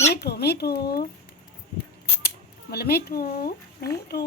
मिठू मिठू बोले मिठू मिठू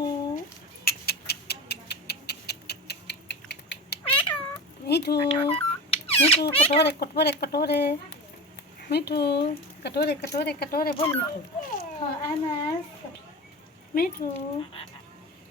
मिठू मिठू कटोरे कटोरे कटोरे मिठू कटोरे कटोरे कटोरे बोल मिठू हाँ अनस मिठू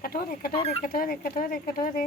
कटोरे कटोरे कटोरे कटोरे कटोरे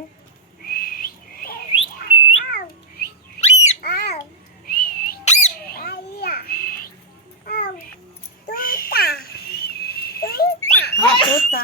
हाँ तोता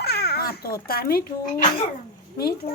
हाँ तोता मिठू मिठू